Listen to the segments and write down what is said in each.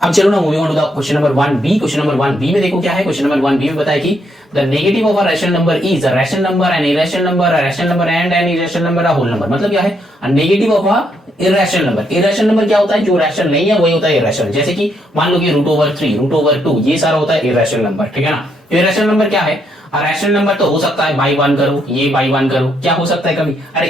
अब चलो ना moving on to the question number 1b। Question number 1b में देखो क्या है। क्वेश्चन नंबर 1b में बताया कि the negative of a rational number is a rational number an irrational number a rational number and an irrational number a whole number. मतलब क्या है negative of a irrational number. Irrational number क्या होता है, जो रैशनल नहीं है वही होता है इरेशनल। जैसे कि मान लो कि √3 √2 ये सारा होता है इरेशनल नंबर, ठीक है ना। तो इरेशनल नंबर क्या है, रैशनल नंबर तो हो सकता है बाई 1 करो, ये बाई 1 करो, क्या हो सकता है कभी। अरे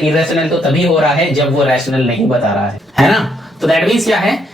इरेशनल तो तभी हो रहा है जब वो रैशनल नहीं बता रहा है ना। तो दैट मींस क्या है,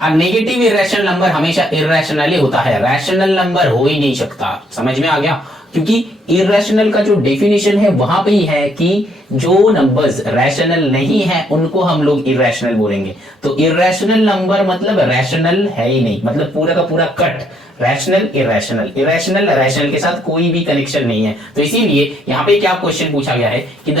नेगेटिव इरेशनल नंबर हमेशा इरेशनल ही होता है, रैशनल नंबर हो ही नहीं सकता। समझ में आ गया, क्योंकि इरेशनल का जो डेफिनेशन है वहां पे ही है कि जो नंबर्स रैशनल नहीं है उनको हम लोग इरेशनल बोलेंगे। तो इरेशनल नंबर मतलब रैशनल है ही नहीं, मतलब पूरा का पूरा cut rational irrational, irrational rational के साथ कोई भी कनेक्शन नहीं है। तो इसीलिए यहाँ पे क्या क्वेश्चन पूछा गया है कि the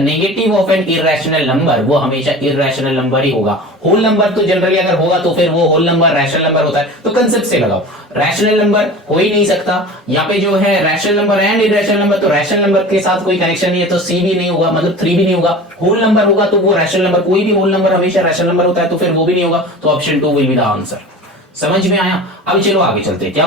negative of N irrational number, वो हमेशा इरेशनल नंबर ही होगा। होल नंबर तो जनरली अगर होगा तो फिर वो होल नंबर रैशनल नंबर होता है। तो कंसेप्ट से लगाओ, रैशनल नंबर हो ही नहीं सकता। यहाँ पे जो है rational number and irrational number, तो रैशनल नंबर के साथ कोई कनेक्शन नहीं है, तो सी भी नहीं होगा, मतलब 3 भी नहीं होगा। होल नंबर होगा तो वो रैशनल नंबर, कोई भी होल नंबर हमेशा रैशनल नंबर होता है, तो फिर वो भी नहीं होगा। तो option 2 will be the answer. समझ में आया। अब चलो आगे चलते हैं। क्या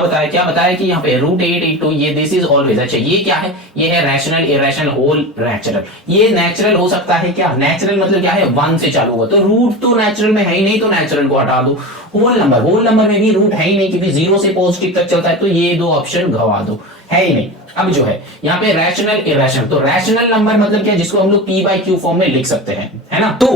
बताया कि यहाँ पे √8 इंटू ये दिस इज ऑलवेज। अच्छा ये क्या है, ये है रैशनल इरेशनल होल नेचुरल। ये नेचुरल हो सकता है क्या, नेचुरल मतलब क्या है 1 से चालू हुआ, तो रूट तो नेचुरल में है ही नहीं, तो नेचुरल को हटा दो। होल नंबर में भी रूट है ही नहीं, क्योंकि 0 से पॉजिटिव तक चलता है, तो ये दो ऑप्शन गवा दो, है ही नहीं। अब जो है यहाँ पे रैशनल इरेशनल, तो रैशनल नंबर मतलब क्या, जिसको हम लोग p/q फॉर्म में लिख सकते हैं, है ना। तो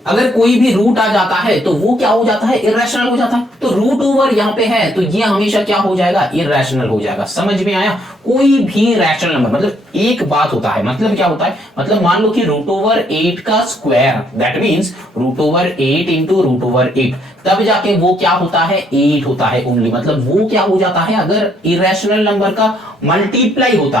अगर कोई भी रूट आ जाता है तो वो क्या हो जाता है, इरेशनल हो जाता है। तो रूट ओवर यहाँ पे है तो ये हमेशा क्या हो जाएगा, इरेशनल हो जाएगा। समझ में आया। कोई भी रैशनल नंबर, मतलब एक बात होता है, मतलब क्या होता है, मतलब मान लो कि √8 का स्क्वायर, दैट मींस √8 इंटू √8, तब जाके वो क्या होता है, 8 होता है ओनली। मतलब वो क्या हो जाता है, अगर इरेशनल नंबर का मल्टीप्लाई होता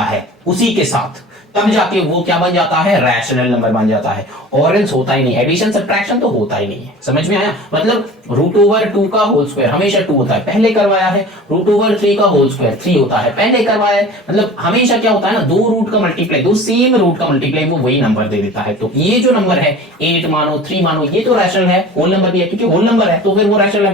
है उसी के साथ, तब जाके वो क्या बन जाता है, रैशनल नंबर बन जाता है। और एल्स होता ही नहीं, एडिशन सब्ट्रैक्शन तो होता ही नहीं है। समझ में आया। मतलब √2 का होल स्क्वायर हमेशा 2 होता है, पहले करवाया है। √3 का होल स्क्वायर 3 होता है, पहले करवाया है। मतलब हमेशा क्या होता है ना, दो रूट का मल्टीप्लाई, दो सेम रूट का मल्टीप्लाई, वो वही नंबर दे देता है। तो ये जो नंबर है 8 मानो 3 मानो, ये तो रैशनल है, होल नंबर भी है, क्योंकि होल नंबर है तो फिर वो रैशनल है,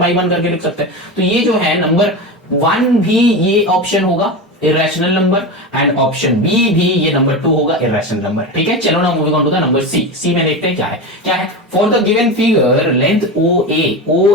बाई 1 करके लिख सकते हैं। तो ये जो है नंबर 1 भी ये ऑप्शन होगा irrational number, and option B भी ये नंबर 2 होगा इरेशनल नंबर। ठीक है, चलो ना moving on to the number C में देखते हैं क्या है। For the given figure length O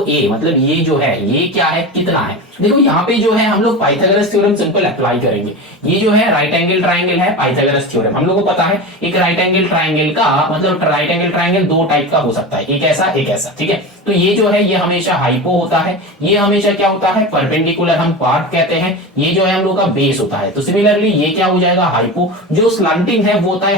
A मतलब ये जो है ये क्या है, कितना है। देखो यहाँ पे जो है हम लोग पाइथागोरस थ्योरम सिंपल अप्लाई करेंगे। ये जो है राइट एंगल ट्राइंगल है, पाइथागोरस थ्योरम हम लोग को पता है। एक राइट एंगल ट्राइंगल का मतलब राइट एंगल ट्राइंगल दो टाइप का हो सकता है, एक ऐसा एक ऐसा, ठीक है। तो ये जो है ये हमेशा हाइपो होता है, ये हमेशा क्या होता है, परपेंडिकुलर हम पार्ट कहते हैं। ये जो है हम लोग का बेस होता है। तो सिमिलरली ये क्या हो जाएगा, हाइपो। जो स्लंटिंग है वो होता है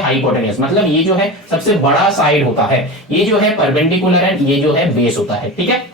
हाइपोटेन्यूस, मतलब ये जो है सबसे बड़ा साइड होता है। ये जो है परपेंडिकुलर है, ये जो है बेस होता है, ठीक है।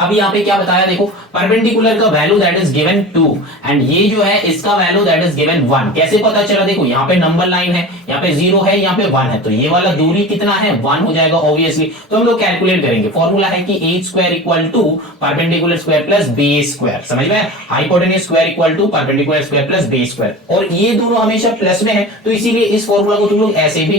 अब यहाँ पे क्या बताया, देखो परपेंडिकुलर का value that is given 2 and ये जो है इसका वैल्यू दैट इज गिवन 1। कैसे पता चला, देखो यहाँ पे नंबर लाइन है, यहाँ पे 0 है, यहाँ पे 1 है, तो ये वाला दूरी कितना है, 1 हो जाएगा ऑब्वियसली। तो हम लोग कैलकुलेट करेंगे, फॉर्मूला है कि a square equal to perpendicular square plus base square. समझ में, hypotenuse square equal to perpendicular square plus base square, और ये दोनों हमेशा प्लस में है, तो इसीलिए इस फॉर्मूला को तुम लोग ऐसे भी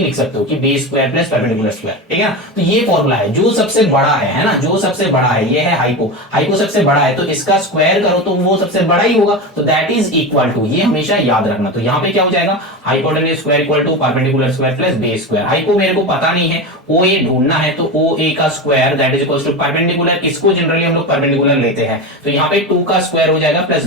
लिख सकते हो कि base square plus perpendicular square, ठीक है। तो ये फॉर्मूला है, जो सबसे बड़ा है ना, जो सबसे बड़ा है ये है हाइपो, हाइपो सबसे बड़ा है, तो इसका स्क्वायर करो तो वो सबसे बड़ा ही होगा, तो दैट इज इक्वल टू, ये हमेशा याद रखना। तो यहाँ पे क्या हो जाएगा, hypotenuse square equal to perpendicular square plus base square. Hypo मेरे को पता नहीं है, OA ढूंढना है, तो OA का square that is equal to perpendicular, इसको जनरली हम लोग परपेंडिकुलर लेते हैं, तो यहाँ पे 2 का स्क्वायर हो जाएगा प्लस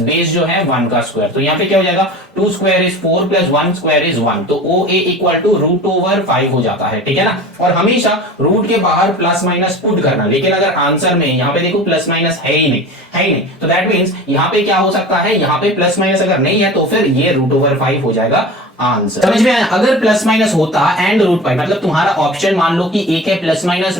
बेस जो है 1 का स्क्वायर। तो यहाँ पे क्या हो जाएगा, 2 square is 4 plus 1 square is 1, तो OA इक्वल टू √5 हो जाता है, ठीक है ना। और हमेशा रूट के बाहर प्लस माइनस पुट करना, लेकिन अगर आंसर में यहाँ पे देखो प्लस माइनस है ही नहीं, तो दैट मींस यहाँ पे क्या हो सकता है, यहाँ पे प्लस माइनस अगर नहीं है तो फिर ये √5 हो जाएगा आंसर। समझ में आया। अगर प्लस माइनस होता एंड √5, मतलब तुम्हारा ऑप्शन मान लो कि एक है प्लस माइनस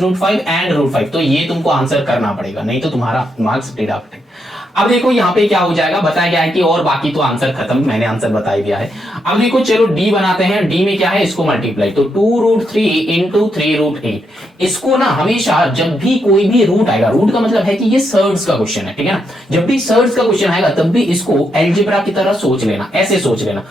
√5 एंड √5, तो ये तुमको आंसर करना पड़ेगा, नहीं तो तुम्हारा मार्क्स डिडक्ट है। अब देखो यहाँ पे क्या हो जाएगा, बताया गया है कि और बाकी तो आंसर खत्म, मैंने आंसर बता दिया है। अब देखो चलो डी बनाते हैं। डी में क्या है, इसको मल्टीप्लाई, तो 2√3 इंटू 3√8। इसको ना हमेशा जब भी कोई भी रूट आएगा, रूट का मतलब है कि ये सर्ड्स का क्वेश्चन है, ठीक है ना। जब भी सर्ड्स का क्वेश्चन आएगा तब भी इसको एलजेब्रा की तरह सोच लेना, ऐसे सोच लेना।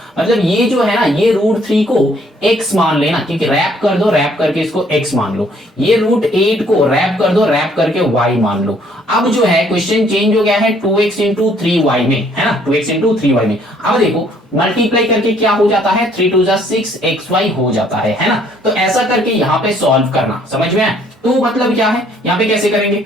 मतलब ये जो है ना, ये √3 को x मान लेना, क्योंकि रैप कर दो, रैप करके इसको x मान लो। ये √8 को रैप कर दो, रैप करके y मान लो। अब जो है क्वेश्चन चेंज हो गया है, 2x इंटू 3y में, है ना, 2x इंटू 3y में। अब देखो मल्टीप्लाई करके क्या हो जाता है, 3 2 6xy हो जाता है ना। तो ऐसा करके यहाँ पे सॉल्व करना, समझ में आया। तो मतलब क्या है, यहाँ पे कैसे करेंगे,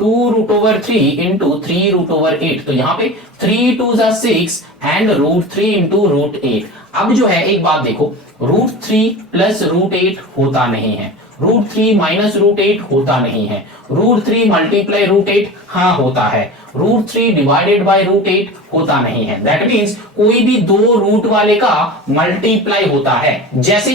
2√3 इंटू 3√8, तो यहाँ पे 3 2 6 एंड √3 इंटू √8। अब जो है एक बात देखो, √3 प्लस √8 होता नहीं है, √3 माइनस √8 होता नहीं है, √3 मल्टीप्लाई √8 हाँ होता है, √3 डिवाइडेड बाय √8 होता नहीं है। दैट मीन्स कोई भी दो रूट वाले का मल्टीप्लाई होता है, जैसे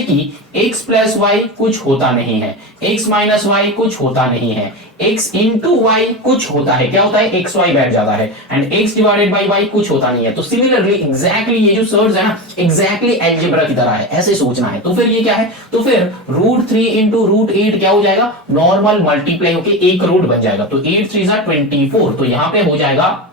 कि x प्लस वाई कुछ होता नहीं है, x माइनस वाई कुछ होता नहीं है, x इंटू वाई कुछ होता है, क्या होता है, एक्स वाई बैठ जाता है, and x divided by y कुछ होता नहीं है। तो सिमिलरली एग्जैक्टली ये जो सर्च है ना, एग्जैक्टली अलजेब्रा की तरह है, ऐसे सोचना है। तो फिर ये क्या है, तो फिर √3 इंटू √8 क्या हो जाएगा, नॉर्मल मल्टीप्लाई होके एक रूट बन जाएगा, तो 8 3 24, तो यहां पे हो जाएगा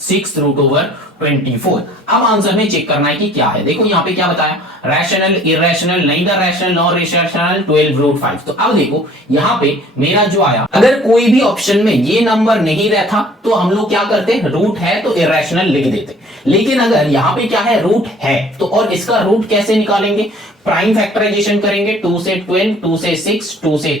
6√24। अब आंसर में चेक करना है कि क्या है। देखो यहाँ पे क्या बताया, rational, irrational, neither rational nor irrational, 12√5। तो अब देखो यहाँ पे मेरा जो आया, अगर कोई भी ऑप्शन में ये नंबर नहीं रहता तो हम लोग क्या करते, रूट है तो इरेशनल लिख देते। लेकिन अगर यहाँ पे क्या है, रूट है तो, और इसका रूट कैसे निकालेंगे, प्राइम फैक्टराइजेशन करेंगे, 2 से 12, 2 से 6, 2 से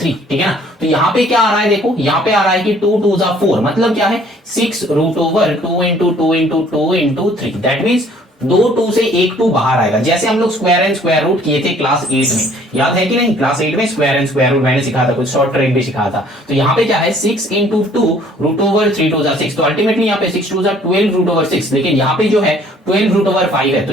3, ठीक है ना। तो यहाँ पे क्या आ रहा है, देखो यहाँ पे आ रहा है कि 2 2 4, मतलब क्या है, 6√2 into 2 into 2 into 3। That means 2 2 से 1 2 बाहर आएगा, जैसे हम लोग स्क्वायर एंड स्क्वायर रूट किए थे क्लास 8 में, याद है कि नहीं, क्लास 8 में स्क्वायर एंड स्क्वायर रूट मैंने सिखाया था, कुछ शॉर्ट ट्रिक भी सिखाया था। तो यहाँ पे क्या है, 6 इंटू 2 √3 2 6, तो अल्टीमेटली यहाँ पे 6 2 12√6, लेकिन यहाँ पे जो है 12√5 है, तो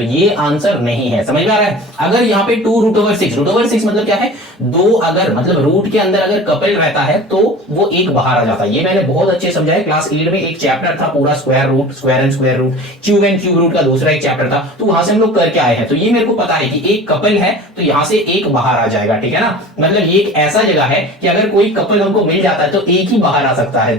ये आंसर नहीं है, समझ में आ रहा है। अगर यहाँ पे 2√6 मतलब क्या है, दो अगर मतलब रूट के अंदर अगर कपल रहता है तो वो एक बाहर आ जाता है। ये मैंने बहुत अच्छे समझाया, क्लास 8 में एक चैप्टर था पूरा square root, square and square root, cube and cube root का दूसरा एक चैप्टर था, तो वहां से हम लोग करके आए हैं। तो ये मेरे को पता है कि एक कपल है तो यहां से एक बाहर आ जाएगा, ठीक है ना। मतलब ये एक ऐसा जगह है कि अगर कोई कपल हमको मिल जाता है तो एक ही बाहर आ सकता है,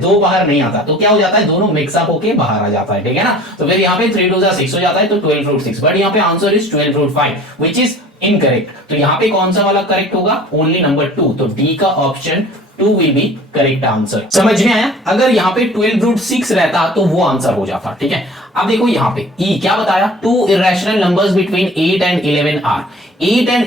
दो बाहर नहीं आता, तो क्या हो जाता है, दोनों मिक्सअप होके बाहर आ जाता है, ठीक है ना। तो फिर यहाँ पे 3 2 6 हो जाता है, तो 12√6, बट यहाँ पे answer is 12√5 which is incorrect. तो यहाँ पे कौन सा वाला करेक्ट होगा, ओनली नंबर 2, तो डी का option 2 will be correct answer. समझ में आया। अगर यहाँ पे 12√6 रहता तो वो आंसर हो जाता, ठीक है। अब देखो यहाँ पे ई क्या बताया, 2 irrational numbers between 8 and 11 are, 8 and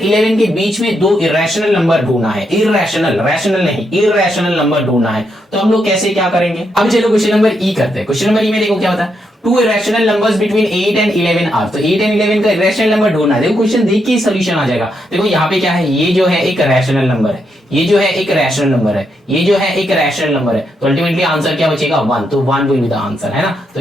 11 के बीच में दो इरेशनल नंबर ढूंढना है, इरेशनल, रैशनल नहीं, इरेशनल नंबर ढूंढना है। तो हम लोग कैसे क्या करेंगे, अब चलो क्वेश्चन नंबर ई करते हैं। क्वेश्चन नंबर ई में देखो क्या होता है, 2 irrational numbers between 8 and 11 are, तो 8 and 11 का irrational नंबर ढूंढना है। देखो क्वेश्चन देख के सॉल्यूशन आ जाएगा। देखो यहाँ पे क्या है, ये जो है एक रैशनल नंबर है, ये जो है एक रैशनल नंबर है, ये जो है एक रैशनल नंबर है, तो अल्टीमेटली आंसर क्या बचेगा, 1, तो 1 विल बी द आंसर, है ना। तो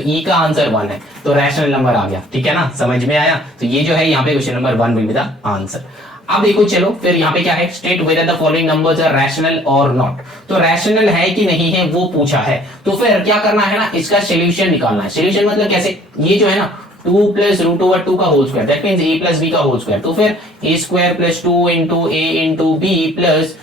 ई का आंसर 1 है, तो रैशनल नंबर आ गया, ठीक है ना, समझ में आया। तो ये जो है यहाँ पे question number 1 will be the answer. अब देखो चलो फिर यहाँ पे क्या है, state whether the following numbers are rational और नॉट, तो रैशनल है कि नहीं है वो पूछा है। तो फिर क्या करना है ना, इसका सॉल्यूशन निकालना है। सॉल्यूशन मतलब कैसे, ये जो है ना 2 प्लस √2 का whole square, that means a plus b का होल स्क्वायर, तो फिर a square plus 2 into a into b plus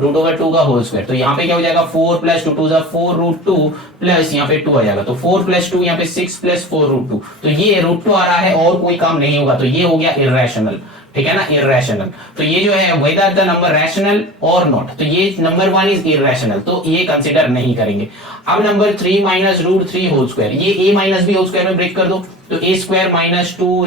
√2 का होल स्क्वायर। तो यहाँ पे क्या हो जाएगा, 4 प्लस 2 4 √2 प्लस यहाँ पे 2 आ जाएगा, तो 4 प्लस 2 यहाँ पे 6 प्लस 4 √2, तो ये √2 आ रहा है और कोई काम नहीं होगा, तो ये हो गया इर्रेशनल, ठीक है ना, इर्रेशनल। तो ये जो है वेदर द नंबर रैशनल और नॉट, तो ये नंबर 1 इज इर्रेशनल, तो ये कंसीडर नहीं करेंगे। अब नंबर 3 माइनस √3 होल स्क्वायर, ये a minus B whole square में ब्रेक कर दो, तो a square minus 2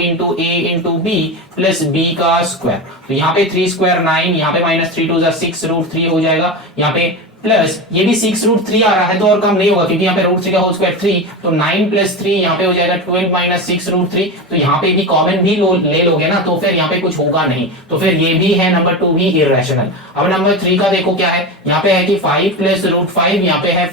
into a into B plus b का स्क्वायर, तो यहाँ पे 3 स्क्वायर 9, यहाँ पे माइनस 3 2 6 √3 हो जाएगा, यहाँ पे प्लस ये भी 6√3 आ रहा है तो और काम नहीं होगा क्योंकि यहाँ पे √3 का होल स्क्वायर 3, तो 9 प्लस 3 यहाँ पे हो जाएगा 12 माइनस 6√3, तो यहाँ पे भी कॉमन भी ले लोगे ना, तो फिर यहाँ पे कुछ होगा नहीं, तो फिर ये भी है नंबर 2 भी इर्रेशनल। अब नंबर 3 का देखो क्या है, यहाँ पे है कि 5 प्लस √5, यहाँ पे है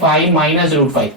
5 माइनस √5,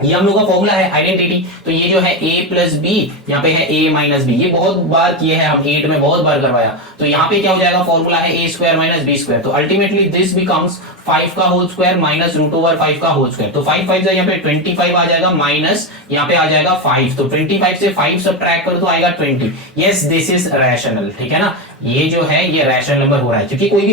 ये हम लोग का फॉर्मूला है आइडेंटिटी, तो ये जो है a प्लस बी, यहाँ पे है a माइनस बी, ये बहुत बार किए हैं हम 8 में, बहुत बार करवाया। तो यहाँ पे क्या हो जाएगा, फॉर्मूला है a square minus B square, तो अल्टीमेटली दिस बिकम्स 5 का होल स्क्वायर माइनस √5 का होल स्क्वायर, तो 5 5 यहाँ पे 25 आ जाएगा, माइनस यहाँ पे आ जाएगा 5, तो 25 से 5 सब्ट्रैक्ट कर दो आएगा 20। यस दिस इज रैशनल, ठीक है ना, ये जो है ये रैशनल नंबर हो रहा है, क्योंकि कोई भी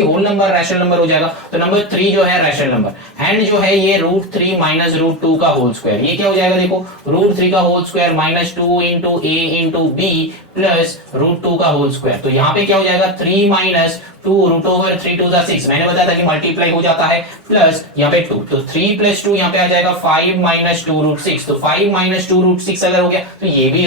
होल नंबर रैशनल नंबर हो जाएगा। तो नंबर 3 जो है रैशनल नंबर, एंड जो है ये √3 माइनस √2 का होल स्क्वायर, ये क्या हो जाएगा, देखो √3 का whole square minus 2 into a into B plus √2 का होल स्क्वायर, तो यहाँ पे क्या हो जाएगा 3 माइनस 2√3 मैंने बताया था कि मल्टीप्लाई हो जाता है, प्लस यहाँ पे 2, तो 3 + 2 यहाँ पे आ जाएगा 5 - 2√6, तो 5 - 2√6 अगर हो गया तो ये भी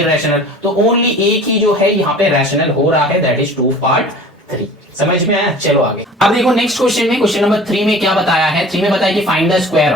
इरेशनल। तो ओनली एक ही जो है यहाँ पे रैशनल हो रहा है, दैट इज 2 पार्ट 3। समझ में आया? चलो आगे। अब देखो नेक्स्ट क्वेश्चन में, क्वेश्चन नंबर 3 में क्या बताया है? 3 में बताया कि फाइंड द स्क्वायर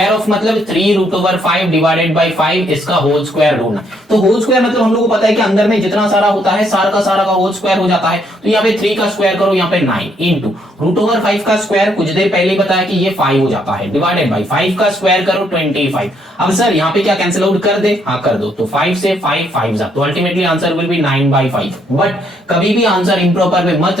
ऑफ मतलब 3√5 डिवाइडेड बाय 5 इसका होल स्क्वायर ढूंढना। तो होल स्क्वायर मतलब हम लोगों को पता है कि अंदर में जितना सारा होता है सारा का होल स्क्वायर हो जाता है। तो यहाँ पे 3 का स्क्वायर करो, यहाँ पे 9 इंटू √5 का स्क्वायर कुछ देर पहले ही बताया कि ये 5 हो जाता है, डिवाइडेड बाय 5 का स्क्वायर करो 25। अब सर यहाँ पे क्या कैंसिल आउट कर दे? हाँ कर दो। तो 5 से 5 जा, तो ultimately answer will be 9/5। But कभी भी आंसर इंप्रॉपर में मत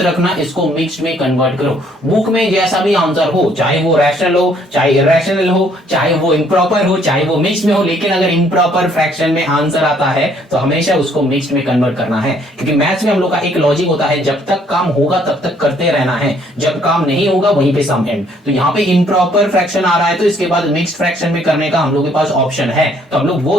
रखना, इसको मिक्स्ड में कन्वर्ट करो। बुक में जैसा भी आंसर हो, चाहे वो रैशनल हो, चाहे इरेशनल हो, चाहे वो इम्प्रॉपर हो, चाहे वो मिक्स्ड में हो, लेकिन अगर इम्प्रॉपर फ्रैक्शन में आंसर आता है तो हमेशा उसको मिक्स्ड में कन्वर्ट करना है। क्योंकि मैथ्स में हम लोग का एक लॉजिक होता है, जब तक काम होगा तब तक करते रहना है, जब काम नहीं होगा वहीं पे सम एंड। तो यहाँ पे इम्प्रॉपर फ्रैक्शन आ रहा है तो इसके बाद मिक्स्ड फ्रैक्शन में करने का हम लोग के पास ऑप्शन है, तो हम लोग वो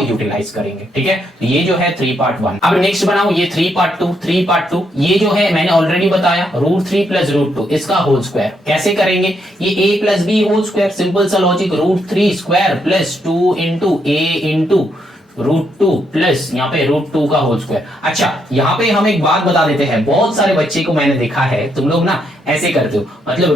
यूटिलाइज करेंगे। ठीक है, तो ये जो है 3/1। अब नेक्स्ट बनाओ ये 3/2। ये जो है मैंने ऑलरेडी बताया, √3 + √2 इसका होल स्क्वायर। कैसे करेंगे? ये a + b whole square, simple सा लॉजिक, √3 स्क्वायर + 2 * a * √2 प्लस यहाँ पे √2 का होल स्क्वायर। अच्छा यहाँ पे हम एक बात बता देते हैं, बहुत सारे बच्चे को मैंने देखा है, तुम लोग ना ऐसे करते हो, मतलब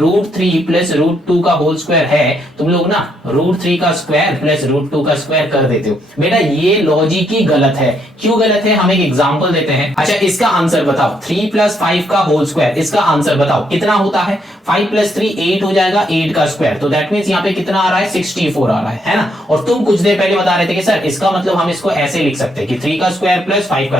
√3 + √2 का होल स्क्वायर है, तुम लोग ना √3 का स्क्वायर + √2 का स्क्वायर कर देते हो। बेटा ये लॉजिक ही गलत है। क्यों गलत है? हम एक एग्जांपल देते हैं। अच्छा इसका आंसर बताओ, 3 + 5 का होल स्क्वायर, इसका आंसर बताओ कितना होता है? 5 + 3 8 हो जाएगा, 8 का स्क्वायर। तो दैट मींस यहाँ पे कितना आ रहा है? 64 आ रहा है ना। और तुम कुछ देर पहले बता रहे थे कि सर इसका मतलब हम इसको ऐसे लिख सकते हैं कि 3 का स्क्वायर + 5 का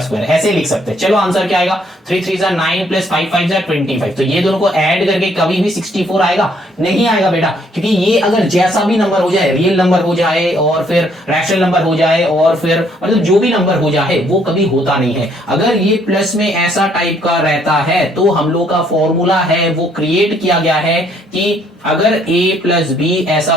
स्क्वायर, ऐसे लिख सकते हैं। चलो आंसर क्या आएगा? 3 3 9 + 5 5 25। तो ये दोनों को ऐड करके कभी भी 64 आएगा? नहीं आएगा बेटा, क्योंकि ये अगर जैसा भी नंबर हो जाए, रियल नंबर हो जाए और फिर रैशनल नंबर हो जाए और फिर मतलब जो भी नंबर हो जाए, वो कभी होता नहीं है। अगर ये प्लस में ऐसा टाइप का रहता है तो हम लोग का फॉर्मूला है वो क्रिएट किया गया है कि अगर a + b ऐसा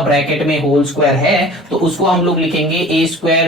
ब्रैकेट में होल स्क्वायर है तो उसको हम लोग लिखेंगे a²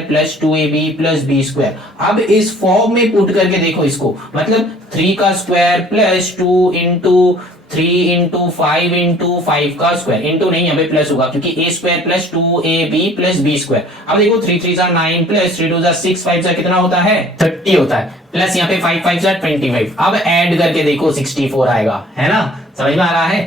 + 2ab + b²। अब इस फॉर्म में पुट करके देखो इसको, मतलब 3 का स्क्वायर + 2 * 3 * 5 * 5 का स्क्वायर, इंटू नहीं यहाँ पे प्लस होगा क्योंकि a² + 2ab + b²। अब देखो 3 3 9 + 3 2 6 5 कितना होता है? 30 होता है, प्लस यहाँ पे 5 5 25। अब ऐड करके देखो 64 आएगा, है ना? समझ में आ रहा है?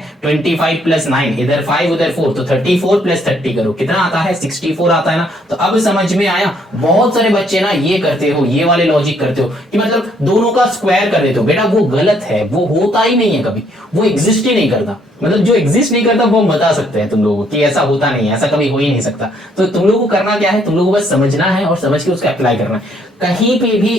25 + 9, इधर 5 उधर 4, तो 34 + 30 करो, कितना आता है? 64 आता है ना। तो अब समझ में आया? बहुत सारे बच्चे ना ये करते हो, ये वाले लॉजिक करते हो कि मतलब दोनों का स्क्वायर कर देते हो। बेटा वो गलत है, वो होता ही नहीं है कभी, वो एग्जिस्ट ही नहीं करता। मतलब जो एग्जिस्ट नहीं करता वो हम बता सकते हैं तुम लोगों को कि ऐसा होता नहीं है, ऐसा कभी हो ही नहीं सकता। तो तुम लोगों को करना क्या है? तुम लोगों को बस समझना है और समझ के उसका अप्लाई करना है। कहीं पे भी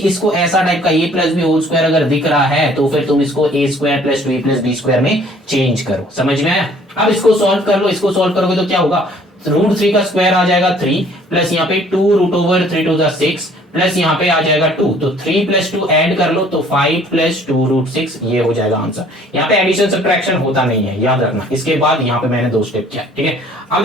इसको ऐसा टाइप का a + b होल स्क्वायर अगर दिख रहा है तो फिर तुम इसको a² + 2a + b² में चेंज करो। समझ में आया? अब इसको सॉल्व कर लो, इसको सॉल्व करोगे तो क्या होगा? √3 का स्क्वायर आ जाएगा 3, प्लस यहाँ पे 2√3 2 6, प्लस यहाँ पे आ जाएगा 2, तो 3 + 2 ऐड कर लो तो 5 + 2√6, ये हो जाएगा आंसर। यहाँ पे एडिशन सब्ट्रैक्शन होता नहीं है, याद रखना। इसके बाद यहाँ पे मैंने 2 स्टेप किया, ठीक है। अब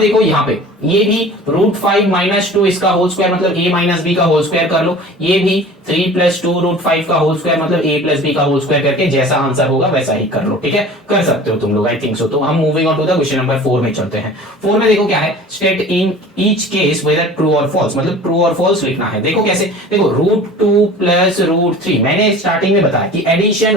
देखो यहाँ पे ये भी √5 - 2 इसका होल स्क्वायर मतलब a - b का होल स्क्वायर कर लो, ये भी 3 + 2 √5 का होल स्क्वायर मतलब a + b का होल स्क्वायर करके जैसा आंसर होगा वैसा ही कर लो, ठीक है। कर सकते हो तुम लोग, आई थिंक सो। तो हम moving on to the question number 4 में चलते हैं। 4 में देखो क्या है? State in each case whether true और फॉल्स, मतलब ट्रू और फॉल्स लिखना है। देखो कैसे? देखो √2 + √3 मैंने स्टार्टिंग में बताया कि एडिशन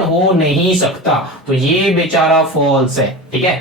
हो नहीं सकता, तो ये बेचारा फॉल्स है, ठीक है।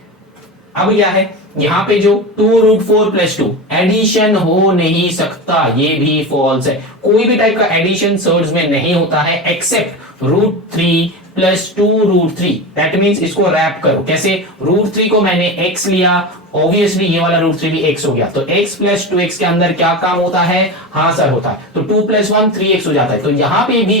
अब क्या है यहाँ पे जो 2√4 + 2 एडिशन हो नहीं सकता, ये भी फॉल्स है। कोई भी टाइप का एडिशन सर्ड्स में नहीं होता है एक्सेप्ट √3 + 2√3। दैट मींस इसको रैप करो। कैसे? √3 को मैंने x लिया, ऑब्वियसली ये वाला √3 भी x हो गया, तो x + 2x के अंदर क्या काम होता है? हाँ सर होता है, तो 2 + 1 3x हो जाता है। तो यहाँ पे भी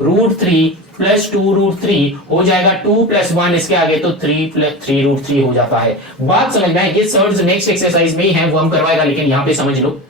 √3 + 2√3 हो जाएगा, 2 + 1 इसके आगे तो 3 + 3√3 हो जाता है। बात समझ में आए? ये सर्ड्स नेक्स्ट एक्सरसाइज में ही है, वो हम करवाएगा, लेकिन यहाँ पे समझ लो।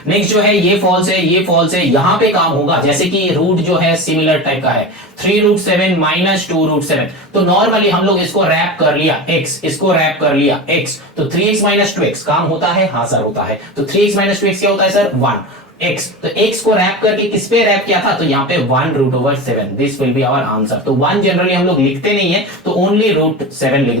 नेक्स्ट जो है ये फॉल्स है, ये फॉल्स है, यहां पे काम होगा। जैसे कि रूट जो है सिमिलर टाइप का है, 3√7 - 2√7, तो नॉर्मली हम लोग इसको रैप कर लिया x, इसको रैप कर लिया x, तो 3x - 2x काम होता है? हाँ सर होता है। तो 3x - 2x क्या होता है सर? 1, x, तो x को रैप करके किस पे रैप किया था, तो यहाँ पे 1√7, this will be our answer. तो 1 जनरली हम लोग लिखते नहीं है, तो ओनली √7 लिख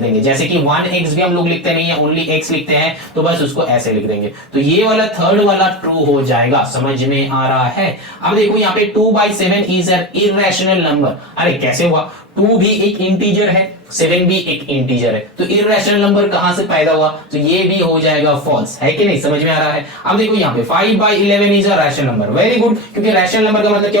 देंगे। जैसे कि 1x भी हम लोग लिखते नहीं है, ओनली x लिखते हैं, तो बस उसको ऐसे लिख देंगे। तो ये वाला थर्ड वाला ट्रू हो जाएगा, समझ में आ रहा है। अब देखो यहाँ पे 2/7 इज एन इर्रेशनल नंबर। अरे कैसे हुआ, 2 भी एक इंटीजर है, 7 भी एक इंटीजर है, तो इर्रेशनल नंबर कहां से पैदा हुआ, तो ये भी हो जाएगा फॉल्स, है कि नहीं, समझ में आ रहा है। अब देखो यहाँ पे 5/11 is a rational number, very good, क्योंकि रैशनल नंबर का मतलब क्या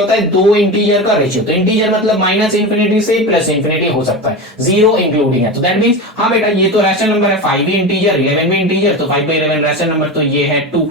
होता है, दो इंटीजर का रेशियो। तो इंटीजर मतलब -∞ से +∞ हो सकता है, 0 इंक्लूडिंग है, तो दैट मींस हाँ बेटा ये तो रैशनल नंबर है, 5 भी इंटीजर 11 भी इंटीजर, तो 5/11 रैशनल नंबर, तो ये है ट्रू,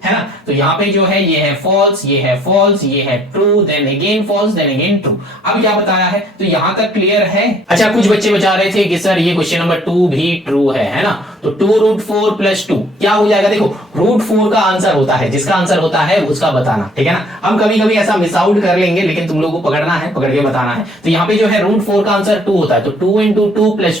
है ना। तो यहाँ पे जो है ये है फॉल्स, ये है फॉल्स, ये है true, then again false, then again true. अब क्या बताया है, तो यहाँ तक क्लियर है। अच्छा, कुछ बच्चे बता रहे थे कि सर ये क्वेश्चन नंबर 2 भी ट्रू है ना। तो 2√4 + 2 क्या हो जाएगा, देखो √4 का आंसर होता है, जिसका आंसर होता है उसका बताना, ठीक है ना। हम कभी कभी ऐसा मिस आउट कर लेंगे, लेकिन तुम लोगों को पकड़ना है, पकड़ के बताना है। तो यहाँ पे जो है √4 का आंसर 2 होता है, तो 2 × 2 +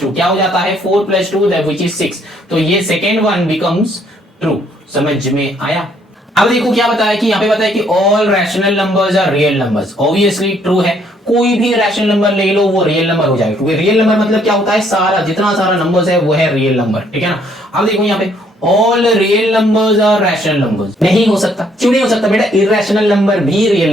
2 क्या हो जाता है, 4 + 2 दैट व्हिच इज 6। तो ये सेकंड वन बिकम्स ट्रू, समझ में आया। अब देखो क्या बताया कि यहाँ पे बताया कि all rational numbers are real numbers, obviously true है। कोई भी रैशनल नंबर ले लो वो रियल नंबर हो जाएगा, क्योंकि रियल नंबर मतलब क्या होता है, सारा जितना सारा नंबर्स है वो है रियल नंबर, ठीक है ना। अब देखो यहाँ पे all real numbers are rational numbers, नहीं हो सकता। क्यों नहीं हो सकता बेटा, इर्रेशनल नंबर भी रियल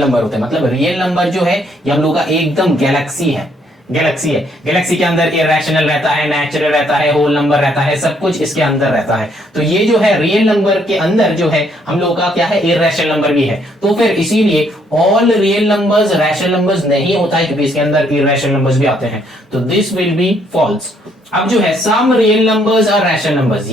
नंबर होते हैं। मतलब रियल नंबर जो है ये हम लोग का एकदम गैलेक्सी है, गैलेक्सी है, गैलेक्सी के अंदर इरेशनल रहता है, नेचुरल रहता है, होल नंबर रहता है, सब कुछ इसके अंदर रहता है। तो ये जो है रियल नंबर के अंदर जो है हम लोग का क्या है, इरेशनल नंबर भी है। तो फिर इसीलिए all real numbers rational numbers नहीं होता है, क्योंकि इसके अंदर इरेशनल नंबर्स भी आते हैं। तो दिस विल बी फॉल्स। अब जो है some real numbers are rational numbers,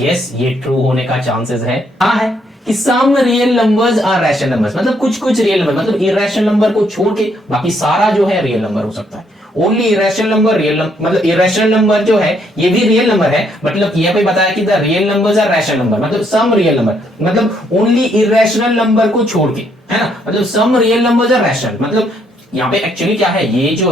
yes ये ट्रू होने का चांसेस है, हाँ है कि some real numbers are rational numbers, मतलब कुछ कुछ रियल नंबर, मतलब इरेशनल नंबर को छोड़ के बाकी सारा जो है रियल नंबर हो सकता है। ओनली इरेशनल नंबर रियल, मतलब इरेशनल नंबर जो है ये भी रियल नंबर है, मतलब यहाँ पे बताया कि the real numbers are rational number, मतलब सम रियल नंबर, मतलब ओनली इरेशनल नंबर को छोड़ के, है ना, मतलब some real numbers are rational. मतलब यहाँ पे एक्चुअली क्या है, ये जो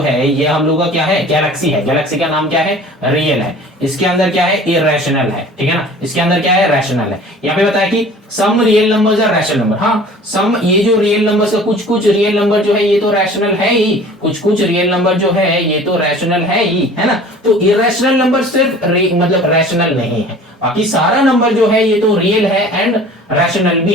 है ये हम लोग का क्या है, गैलेक्सी है, गैलेक्सी का नाम क्या है, रियल है। इसके अंदर क्या है, इरेशनल है, ठीक है ना, इसके अंदर क्या है, रैशनल है। यहाँ पे बताया कि some real numbers are rational number, हाँ सम, ये जो रियल नंबर्स का कुछ कुछ रियल नंबर जो है ये तो रैशनल है ही, कुछ कुछ रियल नंबर जो है ये तो रैशनल है ही, है ना। तो इरेशनल नंबर सिर्फ मतलब रैशनल नहीं है, बाकी सारा नंबर जो है ये तो रियल है एंड रैशनल भी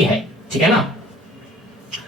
है, ठीक है ना।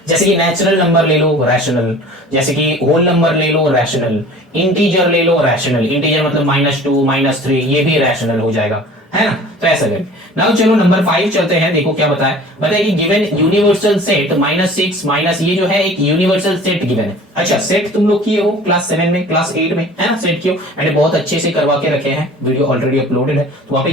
जैसे कि नेचुरल नंबर ले लो रैशनल, जैसे कि होल नंबर ले लो रैशनल, इंटीजर ले लो रैशनल, इंटीजर मतलब -2 -3 ये भी रैशनल हो जाएगा, है ना। तो ऐसा करें। नाउ चलो नंबर 5 चलते हैं, देखो क्या बताया, बताया कि गिवन यूनिवर्सल सेट -6 माइनस, ये जो है एक यूनिवर्सल सेट गिवन है। अच्छा सेट तुम लोग किए हो क्लास 7 में, क्लास 8 में, है ना, सेट किए हो, मैंने बहुत अच्छे से करवा के रखे हैं, वीडियो ऑलरेडी अपलोडेड है, तो वहां पे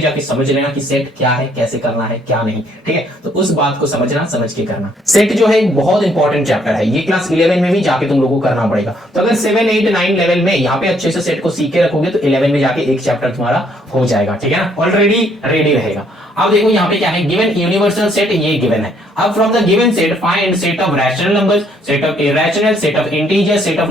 जाके समझ लेना कि सेट क्या है, कैसे करना है, क्या नहीं, ठीक है। तो उस बात को समझना, समझ के करना। सेट जो है एक बहुत इंपॉर्टेंट चैप्टर है, ये क्लास 11 में भी जाके तुम लोगों को करना पड़ेगा। तो अगर 7 8 9 लेवल में यहाँ पे अच्छे से सेट को सीख के रखोगे तो 11 में जाके एक चैप्टर तुम्हारा हो जाएगा, ठीक है ना, ऑलरेडी रेडी रहेगा। अब देखो यहाँ पे क्या है, गिवन यूनिवर्सल सेट ये गिवन है। अब from the given set find set of rational numbers, set of irrational, set of integers, set of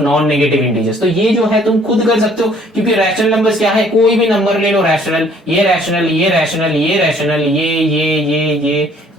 non negative integers. तो ये जो है तुम खुद कर सकते हो, क्योंकि रैशनल नंबर्स क्या है, कोई भी नंबर ले लो रैशनल, ये रैशनल, ये रैशनल, ये रैशनल,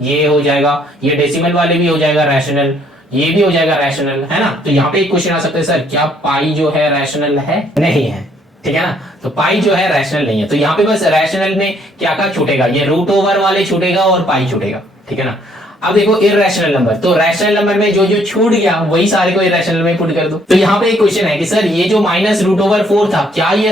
ये हो जाएगा, ये डेसिमल वाले भी हो जाएगा रैशनल, ये भी हो जाएगा रैशनल, है ना। तो यहाँ पे एक क्वेश्चन आ सकता है, सर क्या पाई जो है रैशनल है, नहीं है, ठीक है ना। तो पाई जो है रैशनल नहीं है, तो यहाँ पे बस रैशनल में क्या क्या छूटेगा, ये √ओवर वाले छूटेगा और पाई छूटेगा, ठीक है ना। अब देखो इरेशनल नंबर, तो रैशनल नंबर में जो जो छूट गया वही सारे को इरेशनल में पुट कर दो। तो यहाँ पे एक क्वेश्चन है कि सर ये जो -√4 था क्या ये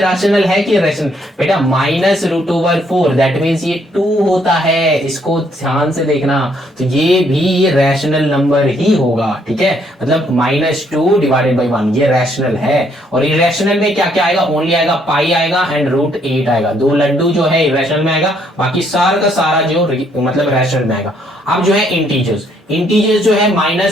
रैशनल है कि इरेशनल, बेटा -√4 दैट मींस ये 2 होता है, इसको ध्यान से देखना। तो ये भी रैशनल नंबर ही होगा, ठीक है, मतलब -2 / 1 ये रैशनल है। और इरेशनल में क्या क्या आएगा, ओनली आएगा पाई आएगा एंड √8 आएगा, 2 लड्डू जो है इरेशनल में आएगा, बाकी सारा का सारा जो मतलब रैशनल में आएगा। अब जो है इंटीजर्स, इंटीजर्स जो है -∞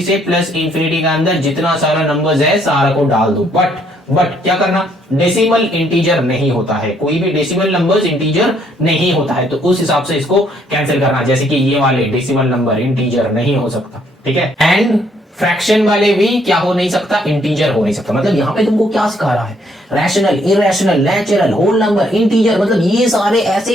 से +∞ के अंदर जितना सारा नंबर्स है सारा को डाल दो, बट क्या करना, डेसिमल इंटीजर नहीं होता है, कोई भी डेसिमल नंबर्स इंटीजर नहीं होता है, तो उस हिसाब से इसको कैंसिल करना। जैसे कि ये वाले डेसिमल नंबर इंटीजर नहीं हो सकता, ठीक है, एंड फ्रैक्शन वाले भी क्या हो नहीं सकता, इंटीजर हो नहीं सकता। मतलब यहाँ पे तुमको क्या सिखा रहा है, rational, irrational, natural, whole number, integer, मतलब ये सारे ऐसे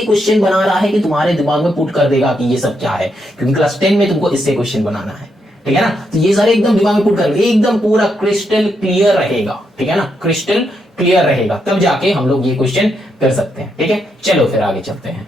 क्वेश्चन बना रहा है कि तुम्हारे दिमाग में पुट कर देगा कि ये सब क्या है, क्योंकि क्लास 10 में तुमको इससे क्वेश्चन बनाना है, ठीक है ना। तो ये सारे एकदम दिमाग में पुट कर, एकदम पूरा क्रिस्टल क्लियर रहेगा, ठीक है ना, क्रिस्टल क्लियर रहेगा, तब जाके हम लोग ये क्वेश्चन कर सकते हैं, ठीक है। चलो फिर आगे चलते हैं।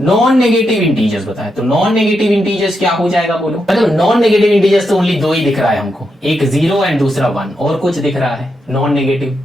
नॉन नेगेटिव इंटीजर्स बताए, तो नॉन नेगेटिव इंटीजर्स क्या हो जाएगा बोलो। मतलब नॉन नेगेटिव इंटीजर्स तो ओनली दो ही दिख रहा है हमको, एक 0 एंड दूसरा 1, और कुछ दिख रहा है नॉन नेगेटिव,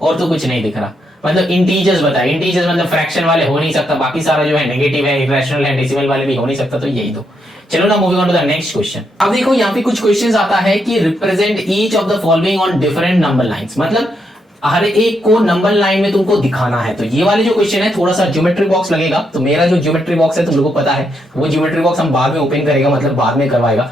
और तो कुछ नहीं दिख रहा। मतलब इंटीजर्स बताए, इंटीजर्स मतलब फ्रैक्शन वाले हो नहीं सकता, बाकी सारा जो है नेगेटिव है, इरेशनल है, डेसिमल वाले भी हो नहीं सकता, तो यही दो। चलो ना moving on to the next question. अब देखो यहाँ पे कुछ क्वेश्चंस आता है कि represent each of the following on different number lines, मतलब हर एक को नंबर लाइन में तुमको दिखाना है। तो ये वाले जो क्वेश्चन है थोड़ा सा ज्योमेट्री बॉक्स लगेगा, तो मेरा जो ज्योमेट्री बॉक्स है तुम लोगों को पता है, वो ज्योमेट्री बॉक्स हम बाद में ओपन करेगा, मतलब बाद में करवाएगा।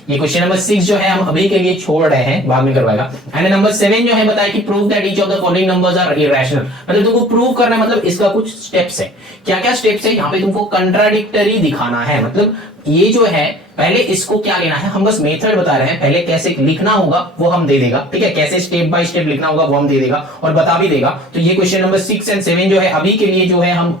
ये क्वेश्चन नंबर 6 जो है हम अभी के लिए छोड़ रहे हैं, बाद में करवाएगा। एंड नंबर 7 जो है बताया कि prove that each of the following numbers are irrational, मतलब तुमको प्रूव करना है, मतलब इसका कुछ स्टेप्स है। क्या क्या स्टेप्स है यहाँ पे, तुमको कंट्राडिक्टरी दिखाना है। मतलब ये जो है पहले इसको क्या लेना है, हम बस मेथड बता रहे हैं, पहले कैसे लिखना होगा वो हम दे देगा, ठीक है, कैसे स्टेप बाय स्टेप लिखना होगा वो हम दे देगा और बता भी देगा। तो ये क्वेश्चन नंबर 6 एंड 7 जो है अभी के लिए जो है हम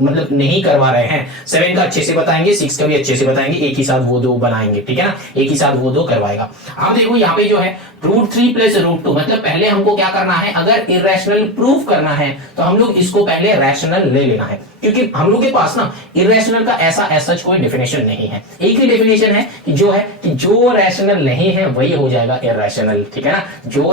मतलब नहीं करवा रहे हैं। 7 का अच्छे से बताएंगे, 6 का भी अच्छे से बताएंगे, एक ही साथ वो दो बनाएंगे, ठीक है ना, एक ही साथ वो दो करवाएगा। आप देखो यहाँ पे जो है √3 + √2, मतलब पहले हमको क्या करना है, अगर इरेशनल प्रूफ करना है तो हम लोग इसको पहले रैशनल ले लेना है, क्योंकि हम लोग के पास ना इरेशनल का ऐसा कोई डेफिनेशन नहीं है। एक ही डेफिनेशन है कि जो है कि जो रैशनल नहीं है वही हो जाएगा इरेशनल, ठीक है ना, जो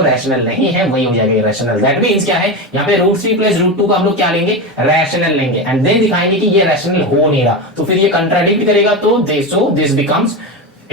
रैशनल नहीं है वही हो जाएगा इरेशनल। दैट मींस क्या है, यहाँ पे √3 + √2 का हम लोग क्या लेंगे, रैशनल लेंगे, एंड देन दिखाएंगे कि ये रैशनल हो नहीं रहा, तो फिर ये कंट्राडिक्ट करेगा, तो दिस बिकम्स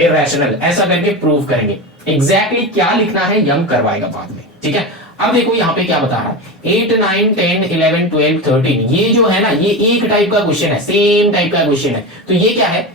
इरेशनल, ऐसा करके प्रूव करेंगे। एग्जैक्टली क्या लिखना है ये हम करवाएगा बाद में, ठीक है। अब देखो यहाँ पे क्या बता रहा है, 8, 9, 10, 11, 12, 13, ये जो है ना ये एक टाइप का क्वेश्चन है, सेम टाइप का क्वेश्चन है। तो ये क्या है,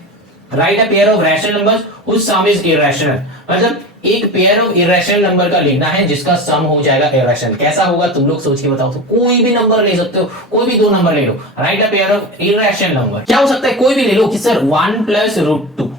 write a pair of rational numbers whose sum is irrational, मतलब एक पेयर ऑफ इरेशनल नंबर का लिखना है जिसका सम हो जाएगा इरेशनल। कैसा होगा तुम लोग सोच के बताओ। तो कोई भी नंबर ले सकते हो, कोई भी दो नंबर ले लो, right a pair of irrational number, क्या हो सकता है, कोई भी ले लो कि सर 1 + √2,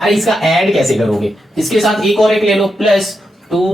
अरे इसका ऐड कैसे करोगे, इसके साथ एक और एक ले लो, +2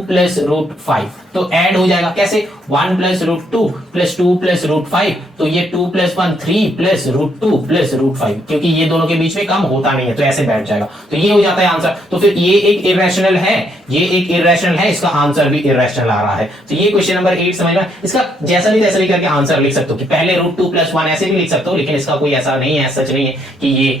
+ √5, तो ऐड हो जाएगा कैसे, 1 + √2 + 2 + √5, तो ये 2 + 1 3 + √2 + √5, क्योंकि ये दोनों के बीच में कम होता नहीं है तो ऐसे बैठ जाएगा, तो ये हो जाता है आंसर। तो फिर ये एक इरेशनल है, ये एक इरेशनल है, इसका आंसर भी इरेशनल आ रहा है। तो ये क्वेश्चन नंबर 8 समझ में, इसका जैसा भी तैसा भी करके आंसर लिख सकते हो कि पहले √2 + 1 ऐसे भी लिख सकते हो, लेकिन इसका कोई ऐसा नहीं है, सच नहीं है कि ये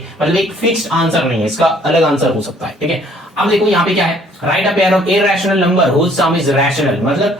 मतलब एक फिक्स्ड आंसर नहीं है, इसका अलग आंसर हो सकता है, ठीक है। अब देखो यहाँ पे क्या है, write a pair of irrational number whose sum is rational, मतलब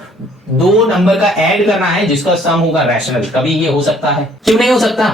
दो नंबर का ऐड करना है जिसका सम होगा रैशनल। कभी ये हो सकता है, क्यों नहीं हो सकता,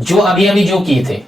जो अभी जो किए थे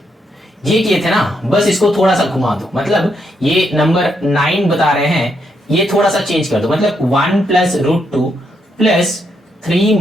ये किए थे ना, बस इसको थोड़ा सा घुमा दो, मतलब ये नंबर 9 बता रहे हैं, ये थोड़ा सा चेंज कर दो, मतलब 1 + √2 + 3 -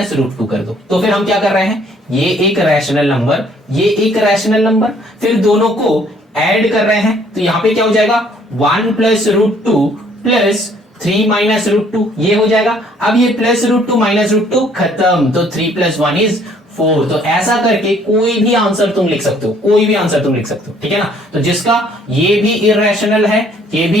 √2 कर दो, तो फिर हम क्या कर रहे हैं, ये एक रैशनल नंबर, ये एक रैशनल नंबर, फिर दोनों को ऐड कर रहे हैं, तो यहां पे क्या हो जाएगा, 1 + √2 + 3 - √2, ये हो जाएगा। अब ये +√2 - √2 खत्म, तो 3 + 1 = 4। तो ऐसा करके कोई भी आंसर तुम लिख सकते हो, कोई भी आंसर तुम लिख सकते हो, ठीक है ना। तो जिसका ये भी इरेशनल है, ये भी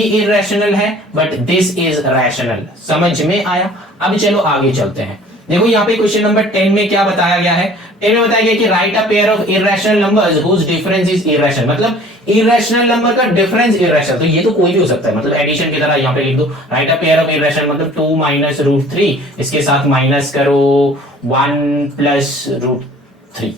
इरेशनल है, बट दिस इज रैशनल। समझ में आया। अब चलो आगे चलते हैं। देखो यहाँ पे क्वेश्चन नंबर 10 में क्या बताया गया है, 10 में बताया गया कि write a pair of irrational numbers whose difference is irrational, मतलब इरेशनल नंबर का डिफरेंस इरेशनल, तो ये तो कोई भी हो सकता है, मतलब एडिशन की तरह यहाँ पे लिख दो, right a pair of irrational, मतलब 2 - √3, इसके साथ माइनस करो 1 + √3,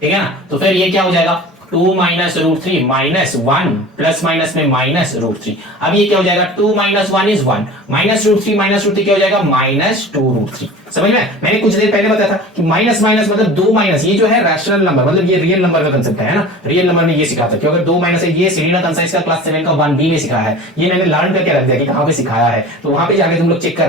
ठीक है ना। तो फिर ये क्या हो जाएगा, 2 - √3 -1 प्लस माइनस में -√3। अब ये क्या हो जाएगा, 2 - 1 = 1, -√3 क्या हो जाएगा, -2√3। समझ में, मैंने कुछ देर पहले बताया था कि माइनस माइनस मतलब दो माइनस, ये जो है रैशनल नंबर, मतलब ये रियल नंबर का कंसेप्ट है ना, रियल नंबर में ये सिखाता है कि अगर दो माइनस है, ये सेलिना कंसाइस का क्लास 7 का 1B में सिखाया है, ये मैंने लर्न करके रख दिया कि कहां पे सिखाया है, तो वहां पे जाके तुम लोग चेक कर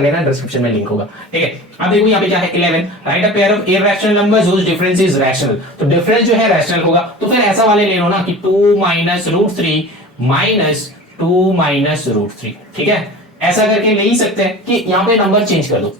लेना, डिस्क्रिप्शन में लिंक होगा, ठीक है। अब देखो यहाँ पे क्या है, 11, write a pair of irrational numbers whose difference is rational, तो डिफरेंस जो है रैशनल होगा, तो फिर ऐसा वाले ले लो ना कि 2 - √3 -2 - √3, ठीक है। ऐसा करके ले ही सकते हैं कि यहाँ पे नंबर चेंज कर दो,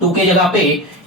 2 के जगह पे,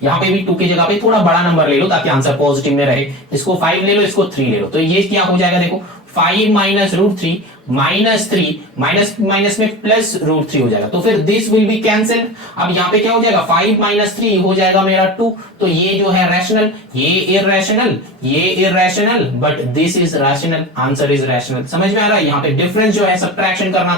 यहाँ पे भी 2 के जगह पे थोड़ा बड़ा नंबर ले लो ताकि आंसर पॉजिटिव में रहे, इसको 5 ले लो, इसको 3 ले लो, तो ये क्या हो जाएगा, देखो 5 - √3 माइनस थ्री, माइनस माइनस में प्लस रूट थ्री हो जाएगा, तो फिर दिस विल बी कैंसिल। अब यहाँ पे क्या हो जाएगा, 5 माइनस थ्री हो जाएगा मेरा 2, तो ये जो है रैशनल, ये इरैशनल, ये irrational, but this is rational, answer is rational. समझ में आ रहा है, यहाँ पे डिफरेंस जो है सब्ट्रैक्शन करना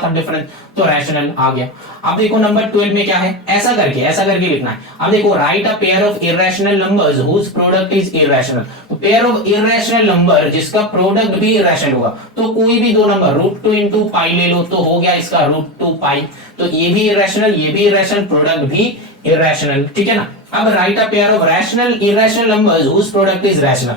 था डिफरेंस, तो रैशनल आ गया। अब देखो नंबर 12 में क्या है, ऐसा करके लिखना है। अब देखो write a pair of irrational numbers whose product is irrational, तो पेयर ऑफ इरैशनल नंबर जिसका प्रोडक्ट भी इरैशनल होगा, तो कोई भी दो नंबर √2 इंटू पाई ले लो, तो हो गया इसका √2 पाई, तो ये भी इरैशनल, ये भी इरैशनल, प्रोडक्ट भी इरैशनल, ठीक है ना। अब write a pair of rational irrational numbers whose product is rational,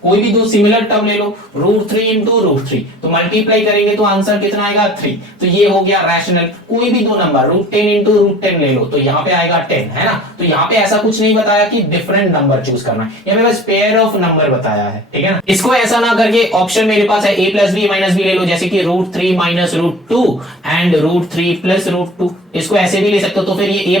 कोई भी दो सिमिलर टर्म ले लो, √3 इंटू √3, तो मल्टीप्लाई करेंगे तो आंसर कितना आएगा 3, तो ये हो गया रैशनल। कोई भी दो नंबर √10 इंटू √10 ले लो, तो यहाँ पे आएगा 10, है ना। तो यहाँ पे ऐसा कुछ नहीं बताया कि डिफरेंट नंबर चूज करना है, यहाँ पे बस पेयर ऑफ नंबर बताया है, ठीक है ना। इसको ऐसा ना करके ऑप्शन मेरे पास है a plus b minus b ले लो, जैसे कि √3 माइनस √2 एंड √3 प्लस √2, इसको ऐसे भी ले सकते हो, तो फिर ये a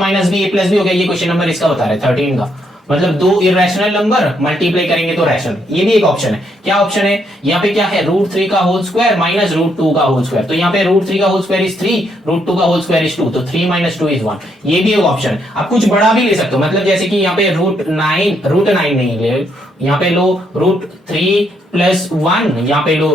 minus b a plus b हो गया। ये क्वेश्चन नंबर इसका बता रहे 13 का, मतलब दो इरैशनल नंबर मल्टीप्लाई करेंगे तो रैशनल, ये भी एक ऑप्शन है। क्या ऑप्शन है, यहाँ पे क्या है, √3 का होल स्क्वायर माइनस √2 का होल स्क्वायर, तो यहाँ पे √3 का होल स्क्वायर इज 3, √2 का होल स्क्वायर इज 2, तो 3 माइनस 2 इज 1, ये भी एक ऑप्शन है। आप कुछ बड़ा भी ले सकते हो, मतलब जैसे कि यहाँ पे √9 नहीं ले, यहाँ पे लो √3 प्लस 1, यहाँ पे लो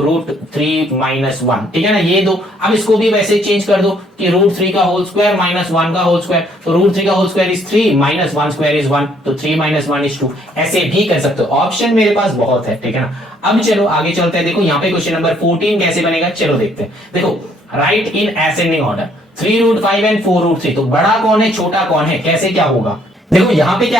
√3 माइनस 1, ठीक है ना, ये दो। अब इसको भी वैसे चेंज कर दो कि √3 का होल स्क्वायर माइनस 1 का होल स्क्वायर, तो √3 का whole square is 3 minus 1 square is 1, तो 3 माइनस 1 इज 2, ऐसे भी कर सकते हो। ऑप्शन मेरे पास बहुत है, ठीक है ना। अब चलो आगे चलते हैं। देखो यहाँ पे क्वेश्चन नंबर 14 कैसे बनेगा, चलो देखते हैं। देखो right in ascending order 3√5 and 4√3, तो बड़ा कौन है छोटा कौन है, कैसे क्या होगा। देखो यहाँ पे क्या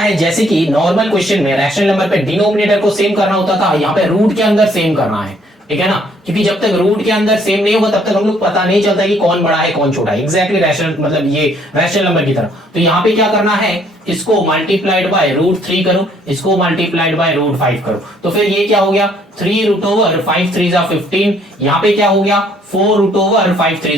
है, जैसे कि नॉर्मल क्वेश्चन में रैशनल नंबर पे डिनोमिनेटर को सेम करना होता था, यहाँ पे रूट के अंदर सेम करना है, ठीक है ना, क्योंकि जब तक रूट के अंदर सेम नहीं होगा तब तक हम लोग पता नहीं चलता कि कौन बड़ा है कौन छोटा है, एग्जैक्टली रैशनल मतलब ये रैशनल नंबर की तरह। तो यहाँ पे क्या करना है, इसको मल्टीप्लाइड बाय √3 करो, इसको मल्टीप्लाइड बाय √5 करो, तो फिर ये क्या हो गया 3√5 3 जा 15, यहाँ पे क्या हो गया 4√5 3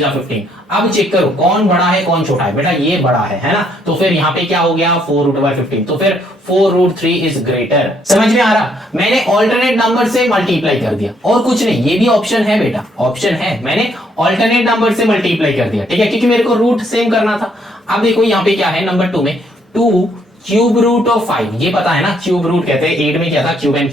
जा 15। अब चेक करो कौन बड़ा है कौन छोटा है, बेटा ये बड़ा है ना, तो फिर यहाँ पे क्या हो गया 4√15, तो फिर 4√3 इज ग्रेटर। समझ में आ रहा, मैंने ऑल्टरनेट नंबर से मल्टीप्लाई कर दिया और कुछ नहीं, ये भी ऑप्शन है बेटा, ऑप्शन है, मैंने ऑल्टरनेट नंबर से मल्टीप्लाई कर दिया, ठीक है, क्योंकि मेरे को रूट सेम करना था। अब देखो यहाँ पे क्या है नंबर 2 में 2 क्यूब रूट ऑफ 5, ये पता है ना, क्यूब रूट कहते हैं, 8 में क्या था क्यूब एंड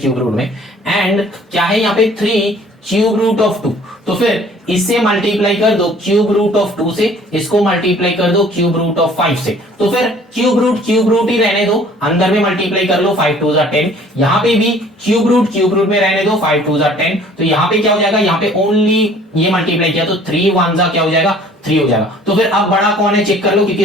क्यूब रूट में, एंड क्या है यहाँ पे 3 क्यूब रूट ऑफ 2, तो फिर इससे मल्टीप्लाई कर दो क्यूब रूट ऑफ 2 से, इसको मल्टीप्लाई कर दो क्यूब रूट ऑफ 5 से, तो फिर क्यूब रूट ही रहने दो, अंदर में मल्टीप्लाई कर लो 5 2 जा 10, यहाँ पे भी क्यूब रूट में रहने दो 5 2 जा 10, तो यहाँ पे क्या हो जाएगा, यहाँ पे ओनली ये मल्टीप्लाई किया तो 3 1 जा क्या हो जाएगा 3 हो जाएगा। तो फिर अब बड़ा कौन है चेक कर लो, क्योंकि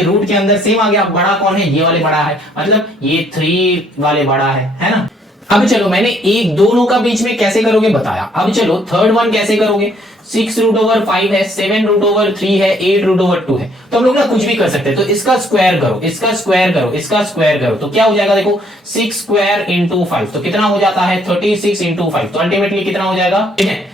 रूट के अंदर सेम आ गया, अब बड़ा कौन है, ये वाले बड़ा है, मतलब ये 3 वाले बड़ा है ना। अब चलो मैंने एक दोनों का बीच में कैसे करोगे बताया, अब चलो थर्ड वन कैसे करोगे, 6√5 है, 7√3 है, 8√2 है, तो हम लोग ना कुछ भी कर सकते हैं, तो इसका स्क्वायर करो, इसका स्क्वायर करो, इसका स्क्वायर करो, तो क्या हो जाएगा देखो 6 स्क्वायर इंटू 5, तो कितना हो जाता है 36 इंटू 5, तो अल्टीमेटली कितना हो जाएगा, ठीक है।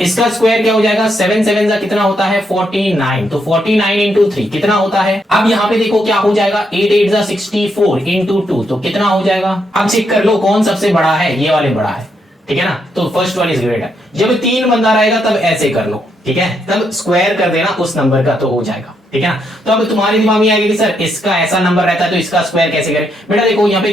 इसका स्क्वायर क्या हो जाएगा 7 7 जा कितना होता है 49, तो 49 इंटू 3 कितना होता है। अब यहाँ पे देखो क्या हो जाएगा 8 8 जा 64 इंटू 2, तो कितना हो जाएगा। अब चेक कर लो कौन सबसे बड़ा है, ये वाले बड़ा है, ठीक है ना, तो फर्स्ट वन इज ग्रेटर। जब 3 बंदा रहेगा तब ऐसे कर लो, ठीक है, तब स्क्वायर कर देना उस नंबर का तो हो जाएगा, ठीक है ना। तो अब तुम्हारे दिमाग में आएगा कि सर इसका ऐसा नंबर रहता है तो इसका स्क्वायर कैसे करें। बेटा देखो यहाँ पे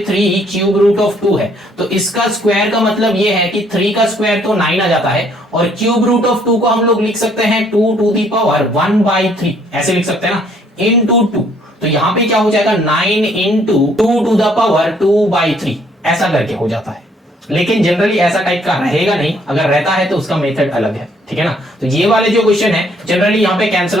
3 क्यूब रूट ऑफ 2 है, तो इसका स्क्वायर का मतलब ये है कि 3 का स्क्वायर तो 9 आ जाता है, और क्यूब रूट ऑफ 2 को हम लोग लिख सकते हैं 2 टू दी पावर 1/3, ऐसे लिख सकते हैं ना, इनटू 2, तो यहाँ पे क्या हो जाएगा 9 इंटू 2 टू द पावर 2/3, ऐसा करके हो जाता है। लेकिन जनरली ऐसा टाइप का रहेगा नहीं, अगर रहता है तो उसका मेथड अलग है, ठीक है ना। तो ये वाले जो क्वेश्चन है जनरली यहाँ पे कैंसिल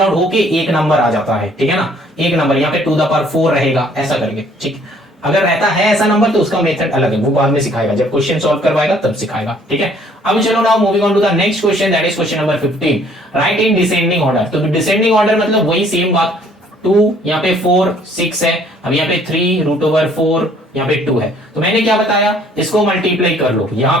आउट होके एक नंबर आ जाता है, ठीक है ना, एक नंबर यहाँ पे 2 द पावर 4 रहेगा, ऐसा करके, ठीक। अगर रहता है ऐसा नंबर तो उसका मेथड अलग है, वो बाद में सिखाएगा, जब क्वेश्चन सॉल्व करवाएगा तब सिखाएगा, ठीक है। अब चलो now moving on to the next question, that is question number 15, write in descending order. तो डिसेंडिंग ऑर्डर मतलब वही सेम बात, 2 यहाँ पे 4 6 है, अब यहाँ पे 3√4 यहाँ पे 2 है, तो मैंने क्या बताया, इसको मल्टीप्लाई कर लो, यहाँ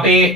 पे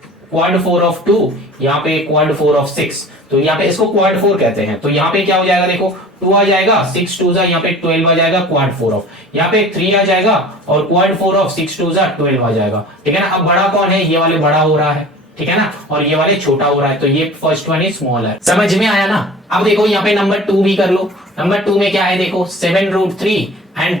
क्वाड 4 ऑफ 2, यहाँ पे क्वाड 4 ऑफ 6, तो यहाँ पे इसको क्वाड 4 कहते हैं, तो यहाँ पे क्या हो जाएगा देखो 2 आ जाएगा, 6 2 जा यहाँ पे 12 आ जाएगा, क्वाड 4 ऑफ, यहाँ पे 3 आ जाएगा और क्वाड 4 ऑफ 6 2 जा 12 आ जाएगा, ठीक है ना। अब बड़ा कौन है, ये वाले बड़ा हो रहा है, ठीक है ना, और ये वाले छोटा हो रहा है, तो ये फर्स्ट वन इज स्मॉलर। समझ में आया ना। अब देखो यहाँ पे नंबर 2 भी कर लो। नंबर 2 में क्या है देखो, 7√3 एंड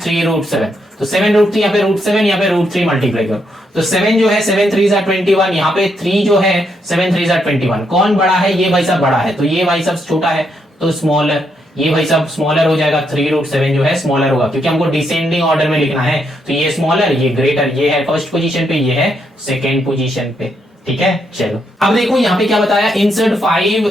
3√7। तो 7√3 यहाँ पे √7, यहाँ पे √3 मल्टीप्लाई करो, तो 7 जो है 7 3 21, यहाँ पे 3 जो है 7 3 21। कौन बड़ा है, ये भाई साहब बड़ा है, तो ये भाई साहब छोटा है तो स्मॉलर, ये भाई साहब स्मॉलर हो जाएगा, 3√7 जो है स्मॉलर होगा, क्योंकि हमको डिसेंडिंग ऑर्डर में लिखना है, तो ये स्मॉलर, ये ग्रेटर, ये है फर्स्ट पोजीशन पे, ये है सेकंड पोजीशन पे। ठीक है, चलो अब देखो यहाँ पे क्या बताया, insert 5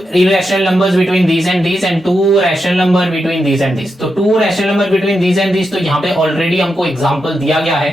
irrational numbers between these and these and 2 rational number between these and these। तो 2 rational number between these and these, तो यहाँ पे ऑलरेडी हमको एग्जांपल दिया गया है,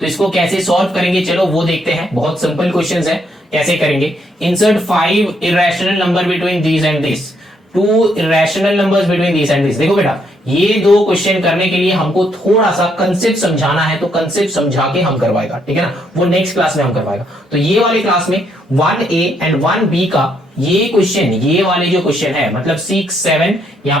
तो इसको कैसे सॉल्व करेंगे चलो वो देखते हैं। बहुत सिंपल क्वेश्चंस है, कैसे करेंगे। Insert 5 irrational number between these and these, 2 irrational numbers between these and these। देखो बेटा, ये दो क्वेश्चन करने के लिए हमको थोड़ा सा कंसेप्ट समझाना है, तो कंसेप्ट समझा के हम करवाएगा, ठीक है ना, वो नेक्स्ट क्लास में हम करवाएगा। तो ये वाले क्लास में 1A एंड 1B का ये क्वेश्चन, ये वाले जो क्वेश्चन है, मतलब 6 7 यहाँ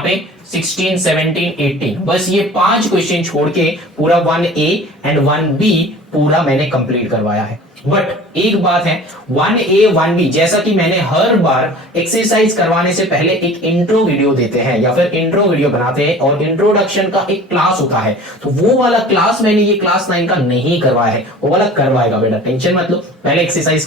पे 16 17 18, बस ये 5 क्वेश्चन छोड़ के पूरा 1A एंड 1B पूरा मैंने कंप्लीट करवाया है। बट एक बात है, 1A 1B जैसा कि मैंने हर बार एक्सरसाइज करवाने से पहले एक इंट्रो वीडियो देते हैं या फिर इंट्रो वीडियो बनाते हैं, और इंट्रोडक्शन का एक क्लास होता है, तो वो वाला क्लास मैंने ये क्लास 9 का नहीं करवाया है, वो वाला करवाएगा बेटा, टेंशन मत लो। पहले एक्सरसाइज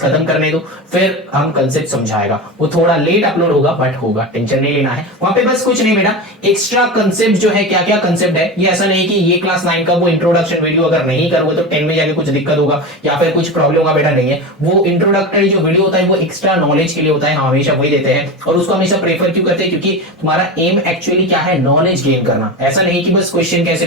खत्म करने दो, फिर हम कंसेप्ट समझाएगा, वो थोड़ा लेट अपलोड होगा बट होगा, टेंशन नहीं लेना है। वहां पे बस कुछ नहीं बेटा, एक्स्ट्रा कंसेप्ट जो है, क्या क्या कंसेप्ट है, ये ऐसा नहीं कि ये क्लास 9 का वो इंट्रोडक्शन वीडियो अगर नहीं करोगे तो 10 में जाके कुछ दिक्कत होगा या फिर कुछ प्रॉब्लम होगा, बेटा नहीं है। वो इंट्रोडक्टरी जो वीडियो होता है वो एक्स्ट्रा नॉलेज के लिए होता है, हम हमेशा वही देते हैं, और उसको हमेशा प्रेफर क्यों करते हैं, क्योंकि तुम्हारा एम एक्चुअली क्या है, नॉलेज गेन करना। ऐसा नहीं कि बस क्वेश्चन कैसे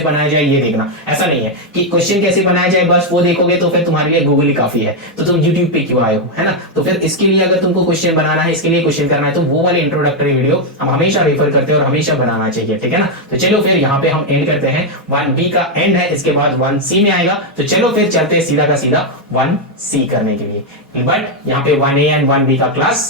बनाया जाए ये देखना, ऐसा नहीं है कि क्वेश्चन कैसे बनाया जाए बस वो देखोगे तो फिर तुम्हारे लिए गूगल ही काफी है, तो तुम यूट्यूब पे क्यों आए हो, है ना। तो फिर इसके लिए अगर तुमको क्वेश्चन बनाना है, इसके लिए क्वेश्चन करना है, तो वो वाली इंट्रोडक्टरी वीडियो हम हमेशा रेफर करते हैं और हमेशा बनाना चाहिए, ठीक है ना। तो चलो फिर यहाँ पे हम एंड करते हैं, 1B का एंड है, इसके बाद 1C में आएगा, तो चलो फिर चलते हैं सीधा का सीधा 1C करने के लिए। बट यहाँ पे 1A एंड 1B का क्लास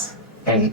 एंड।